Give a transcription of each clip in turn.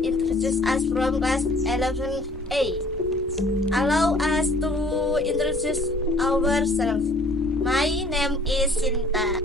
introduce us from class 11A. Allow us to introduce ourselves. My name is Sinta.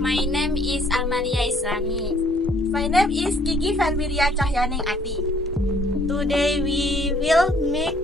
My name is Almalia Islami. My name is Kiki Ferbiria Cahyaning ati. Today we will make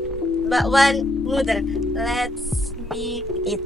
bakwan noodle. Let's make it.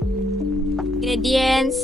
Ingredients: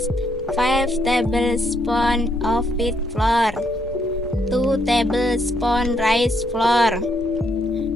5 tablespoons of wheat flour, 2 tablespoons rice flour,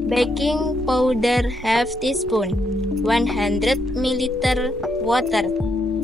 baking powder half teaspoon, 100 ml water,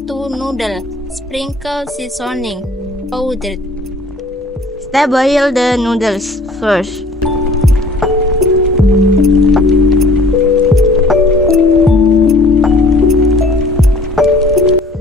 2 noodle, sprinkle seasoning powder. Let's boil the noodles first.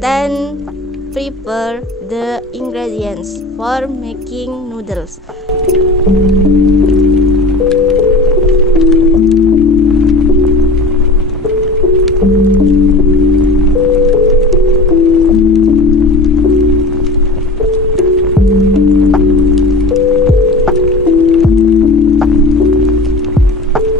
Then prepare the ingredients for making noodles.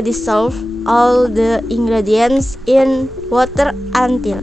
Dissolve all the ingredients in water until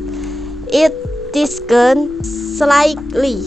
it thickens slightly.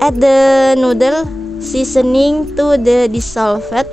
Add the noodle seasoning to the dissolved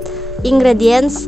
ingredients.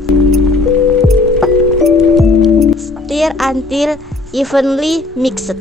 Stir until evenly mixed.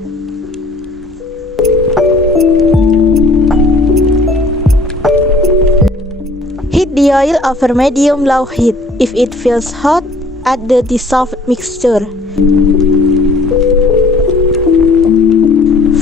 Heat the oil over medium-low heat. If it feels hot, add the dissolved mixture.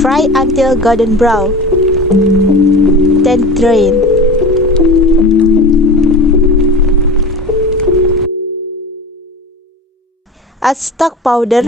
Fry until golden brown. Then drain. Add stock powder.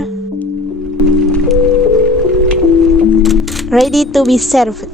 Ready to be served.